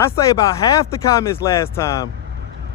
I say about half the comments last time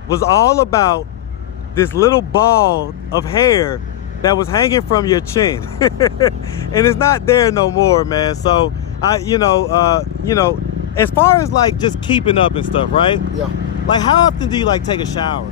was all about this little ball of hair that was hanging from your chin. And it's not there no more, man. So as far as like just keeping up and stuff, right? Yeah. Like how often do you like take a shower?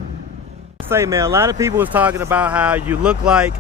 Say, man, a lot of people was talking about how you look like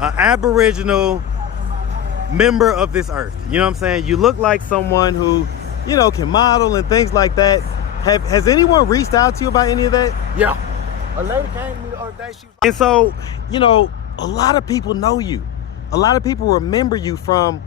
an Aboriginal member of this earth. You know what I'm saying? You look like someone who, can model and things like that. Has anyone reached out to you about any of that? Yeah. A lady came to me the other day. She was and so, a lot of people know you. A lot of people remember you from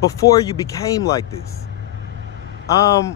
before you became like this. I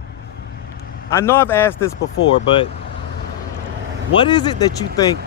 know I've asked this before, but what is it that you think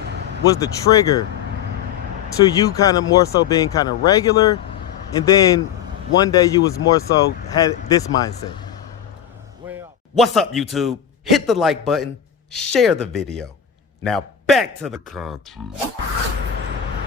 was the trigger to you kind of more so being kind of regular, and then one day you was more so had this mindset? well. What's up, YouTube? Hit the like button, share the video. Now back to the content.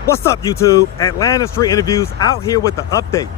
What's up, YouTube? Atlanta Street Interviews out here with the update.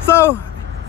So,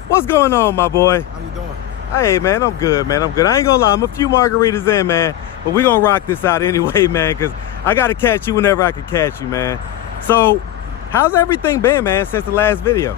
what's going on, my boy? How you doing? Hey, man, I'm good, man. I'm good. I ain't gonna lie, I'm a few margaritas in, man. But we gonna rock this out anyway, man, because I gotta catch you whenever I can catch you, man. So, how's everything been, man, since the last video?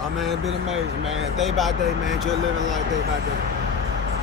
Oh, man, it's been amazing, man. Day by day, man. Just living life day by day.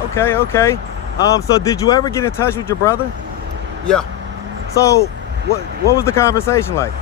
Okay. So did you ever get in touch with your brother? Yeah. So, what was the conversation like?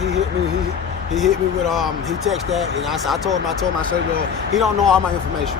He hit me. He hit me with he texted that, and I told him, I said, well, he don't know all my information.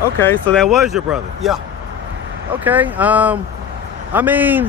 Okay, so that was your brother. Yeah. Okay. I mean,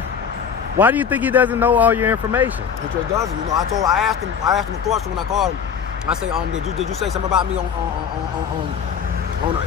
why do you think he doesn't know all your information? He just doesn't. I asked him a question when I called him. I say, did you say something about me on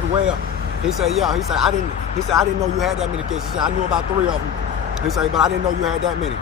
well? He said, yeah. He said, I didn't know you had that many kids. He said, I knew about 3 of them. He said, but I didn't know you had that many.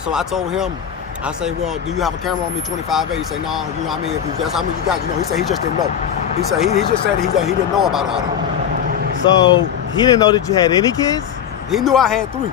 So I told him, I say, well, do you have a camera on me 25/8? He said, no, you know what I mean? If that's how many you got, he said he just didn't know. He said he just said he didn't know about all that. So he didn't know that you had any kids? He knew I had 3.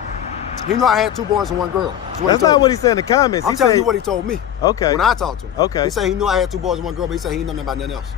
He knew I had 2 boys and 1 girl. That's not what he said in the comments. I'm telling you what he told me. Okay. When I talked to him. Okay. He said he knew I had 2 boys and 1 girl, but he said he didn't know nothing about nothing else.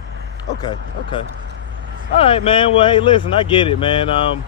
Okay. All right, man. Well, hey, listen, I get it, man.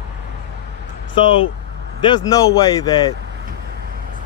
So there's no way that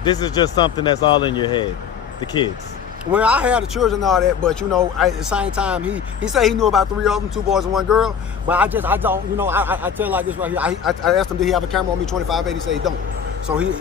this is just something that's all in your head, the kids. Well, I had the children and all that, but at the same time, he said he knew about 3 of them, 2 boys and 1 girl. But I don't, I tell like this right here. I asked him, did he have a camera on me 25/8? He said he don't. So he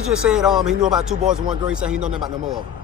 just said he knew about 2 boys and 1 girl. He said he know nothing about no more of them.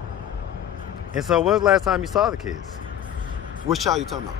And so when was the last time you saw the kids? Which child you talking about?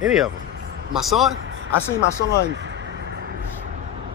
Any of them? My son? I seen my son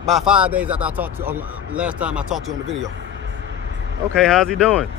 about 5 days after I talked to last time I talked to you on the video. Okay, how's he doing?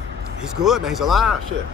He's good, man. He's alive, shit.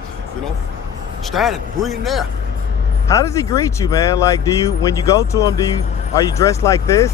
Standing, breathing there. How does he greet you, man? Like, when you go to him, are you dressed like this?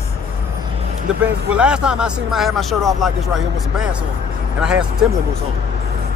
Depends. Well, last time I seen him, I had my shirt off like this right here with some pants on, and I had some Timberland boots on.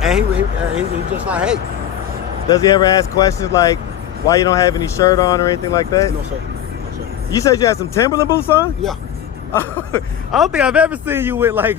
And he was just like, hey. Does he ever ask questions like, why you don't have any shirt on or anything like that? No, sir. You said you had some Timberland boots on? Yeah. I don't think I've ever seen you with like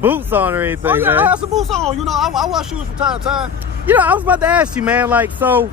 boots on or anything. Oh yeah, man. I have some boots on. I wear shoes from time to time. I was about to ask you, man. Like, so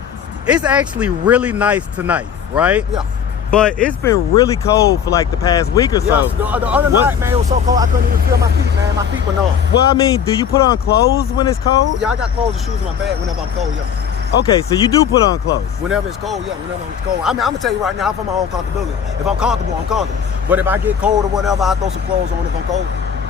it's actually really nice tonight, right? Yeah. But it's been really cold for like the past week or so. Yeah. The other night, man, it was so cold I couldn't even feel my feet, man. My feet were numb. Well, I mean, do you put on clothes when it's cold? Yeah, I got clothes and shoes in my bag whenever I'm cold. Yeah. Okay, so you do put on clothes. Whenever it's cold, yeah. Whenever it's cold. I'm gonna tell you right now, I'm for my own comfortability. If I'm comfortable, I'm comfortable. But if I get cold or whatever, I throw some clothes on if I'm cold,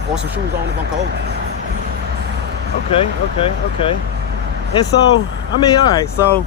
or some shoes on if I'm cold. Okay. And so, I mean, all right. So,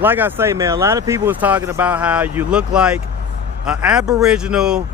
like I say, man, a lot of people was talking about how you look like an Aboriginal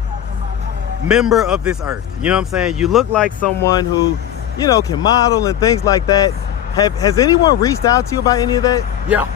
member of this earth. You know what I'm saying? You look like someone who, can model and things like that. Has anyone reached out to you about any of that? Yeah.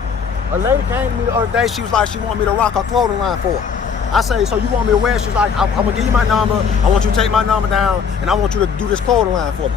A lady came to me the other day. She was like, she wanted me to rock her clothing line for her. I say, so you want me to wear? She's like, I'm gonna give you my number. I want you to take my number down, and I want you to do this clothing line for me.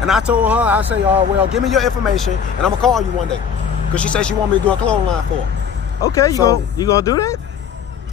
And I told her, I say, well, give me your information, and I'm gonna call you one day. Because she said she want me to do a clothing line for her. Okay, you gonna do that?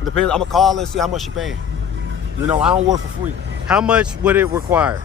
Depends. I'm gonna call her and see how much she paying. I don't work for free. How much would it require?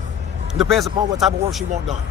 Depends upon what type of work she want done.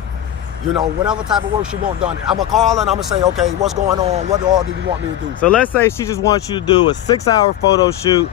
You know, whatever type of work she wants done. I'm going to call her and I'm going to say, okay, what's going on? What all do you want me to do? So let's say she just wants you to do a 6-hour photo shoot.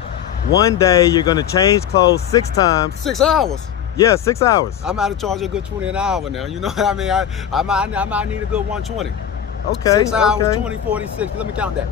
One day you're going to change clothes 6 times. 6 hours? Yeah, 6 hours. I'm out to charge a good 20 an hour now. You know what I mean? I might need a good 120. Okay. 6 hours, okay. 20, 40, 60. Let me count that.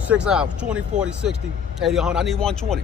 6 hours, 20, 40, 60, 80, 100. I need 120.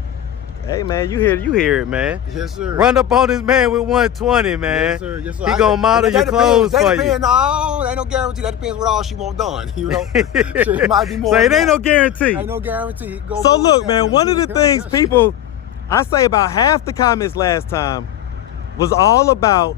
Hey man, you hear it, man. Yes, sir. Run up on this man with 120, man. Yes, sir. Yes, sir. He gonna model your clothes for you. No, ain't no guarantee. That depends what all she want done. You know, it might be more. So it ain't no guarantee. Ain't no guarantee. So look, man, one of the things people, I say about half the comments last time was all about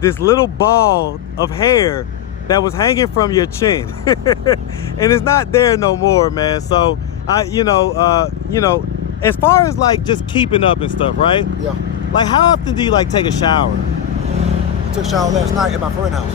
this little ball of hair that was hanging from your chin, and it's not there no more, man. So you know. As far as like just keeping up and stuff, right? Yeah. Like how often do you like take a shower? I took a shower last night at my friend's house.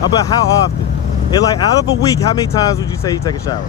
About how often? And like out of a week, how many times would you say you take a shower?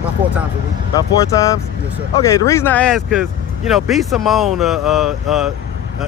About 4 times a week. About 4 times? Yes, sir. Okay, the reason I ask because, you know, B. Simone,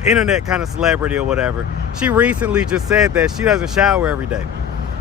internet kind of celebrity or whatever, she recently just said that she doesn't shower every day.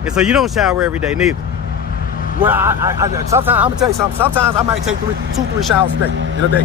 And so you don't shower every day neither. Well, I sometimes, I'm gonna tell you something. Sometimes I might take 2-3 showers a day in a day.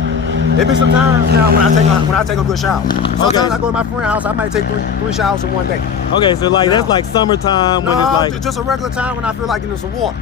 There be some times now when I take a good shower. Sometimes I go to my friend's house, I might take 3 showers in one day. Okay, so like that's like summertime when it's like just a regular time when I feel like getting some water.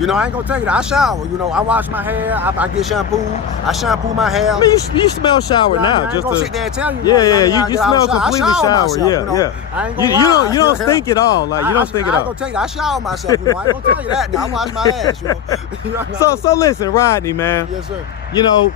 You know, I ain't gonna tell you that. I shower. You know, I wash my hair. I get shampoo. I shampoo my hair. I mean, you smell shower now. I ain't gonna sit there and tell you. Yeah, you smell completely shower. Yeah. I ain't gonna you don't stink at all. Like you don't stink at all. I ain't gonna tell you that. I shower myself. You know, I ain't gonna tell you that. Now I wash my ass. You know. So listen, Rodney, man. Yes, sir. You know,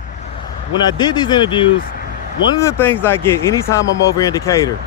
when I did these interviews, one of the things I get anytime I'm over in Decatur,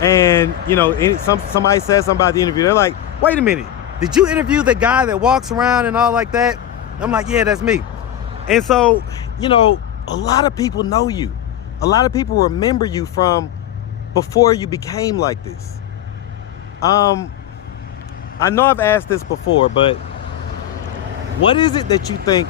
and you know, somebody says something about the interview, they're like, "Wait a minute. Did you interview the guy that walks around and all like that?" I'm like, yeah, that's me. And so, you know, a lot of people know you. A lot of people remember you from before you became like this. I know I've asked this before, but what is it that you think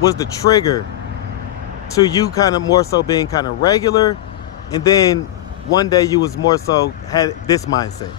was the trigger to you kind of more so being kind of regular, and then one day you was more so had this mindset?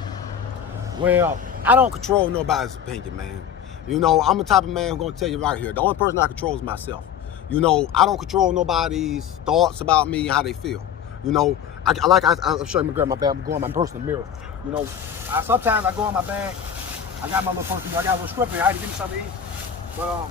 Well, I don't control nobody's opinion, man. You know, I'm the type of man who's gonna tell you right here. The only person I control is myself. You know, I don't control nobody's thoughts about me, how they feel. You know, I'm sure I'm gonna grab my bag, I'm going my personal mirror. You know, sometimes I go in my bag, I got my little personal mirror, I got a little strip here, I had to give me something to eat. But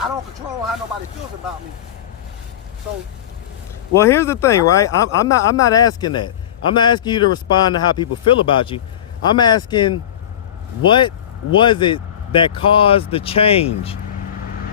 I don't control how nobody feels about me. So, well, here's the thing, right? I'm not asking that. I'm not asking you to respond to how people feel about you. I'm asking, what was it that caused the change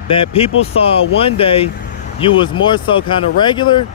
that people saw one day you was more so kind of regular,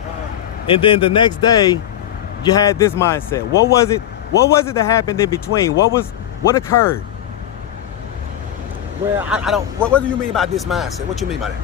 and then the next day you had this mindset? What was it that happened in between? What occurred? Well, I don't, what do you mean by this mindset? What you mean by that?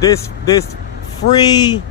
This free,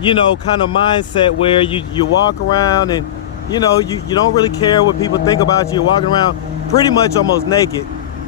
you know, kind of mindset where you walk around and, you know, you don't really care what people think about you. You're walking around pretty much almost naked.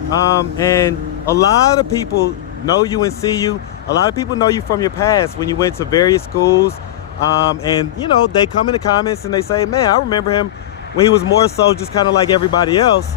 And a lot of people know you and see you. A lot of people know you from your past when you went to various schools. And, you know, they come in the comments and they say, man, I remember him when he was more so just kind of like everybody else.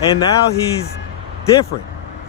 And now he's different.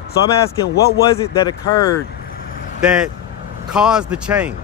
So I'm asking, what was it that occurred that caused the change?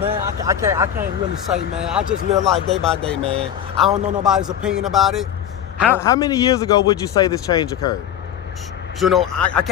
Man, I can't really say, man. I just live life day by day, man. I don't know nobody's opinion about it. How many years ago would you say this change occurred? You know, I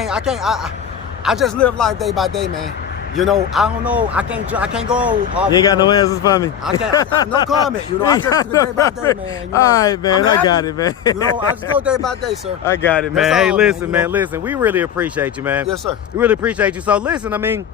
just live life day by day, man. You know, I don't know. I can't go. You ain't got no answers for me? I can't, no comment. You know, I just go day by day, man. You know, all right, man. I got it, man. You know, I just go day by day, sir. I got it, man. That's Hey, all, listen, man. Listen. We really appreciate you, man. Yes, sir. We really appreciate you. So listen, I mean,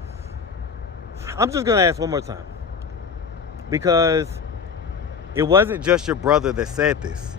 I'm just gonna ask one more time, because it wasn't just your brother that said this.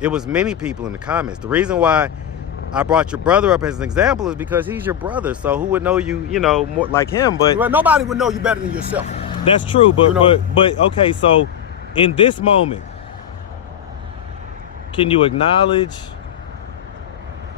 It was many people in the comments. The reason why I brought your brother up as an example is because he's your brother. So who would know you, you know, more like him? But well, nobody would know you better than yourself. That's true. But you know? but okay. So in this moment, can you acknowledge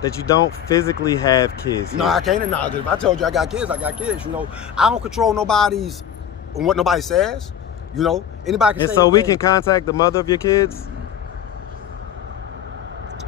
that you don't physically have kids? No, I can't acknowledge it. If I told you I got kids, I got kids. You know, I don't control what nobody says. You know, anybody can And say so we anything. can contact the mother of your kids?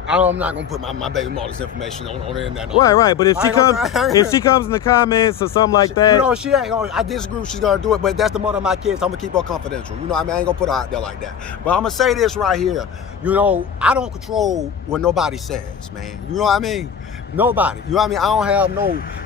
I'm not gonna put my baby mother's information on the internet. No. Right. But if she I ain't gonna- comes, if she comes in the comments or something like that, You know, she ain't gonna, I disagree if she's gonna do it, but that's the mother of my kids. I'm gonna keep her confidential. You know what I mean? I ain't gonna put her out there like that. But I'm gonna say this right here. You know, I don't control what nobody says, man. You know what I mean? Nobody. You know what I mean? I don't have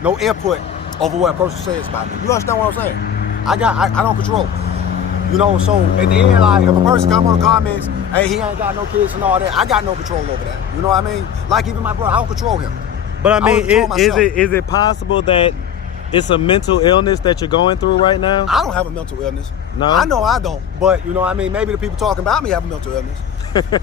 no input over what a person says about me. You understand what I'm saying? I don't control. You know, so in the end, like, if a person come on the comments, hey, he ain't got no kids and all that, I got no control over that. You know what I mean? Like even my brother, I don't control him. but I mean, control myself. is it possible that it's a mental illness that you're going through right now? I don't have a mental illness. No? I know I don't. But, you know what I mean? Maybe the people talking about me have a mental illness.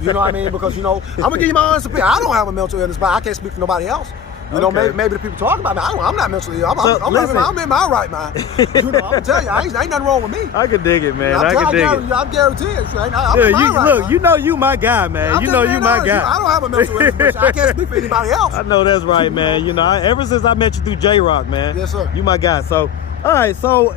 You know what I mean? Because, you know, I'm going to give you my honest opinion. I don't have a mental illness, but I can't speak for nobody else. You know, Okay. maybe the people talking about me, I'm not mentally ill. Listen. I'm in my right mind. You know, I'm going to tell you, ain't nothing wrong with me. I can dig it, man. I'm I can dig it. I'm guaranteed. I'm Yeah, in my right look, mind. you know you my guy, man. I'm You know just you being my honest. guy. I don't have a mental illness, but I can't speak for anybody else. I know that's right, man. You know, ever since I met you through J-Rock, man. Yes, sir. You my guy. So, all right. So,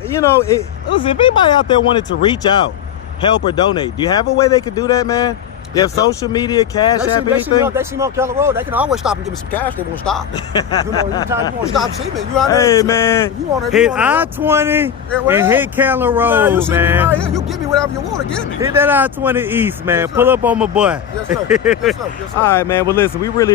you know, listen, if anybody out there wanted to reach out, help or donate, do you have a way they could do that, man? You have social media, Cash App, They see me anything? on Keller Road. They can always stop and give me some cash. They won't stop. You know, anytime you want to stop and see me, you know what I mean? Hey, man. You wanna, Hit you wanna, I-20 Yeah, well, and hit Candler you Road, see me man. right here. You give me whatever you want to give me. Hit that I-20 East, man. Yes, sir. Pull up on my boy. Yes, sir. Yes, sir. Yes, sir. All right, man. Well, listen, we really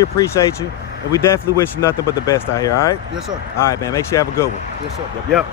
appreciate you. And we definitely wish you nothing but the best out here, all right? Yes, sir. All right, man. Make sure you have a good one. Yes, sir. Yep.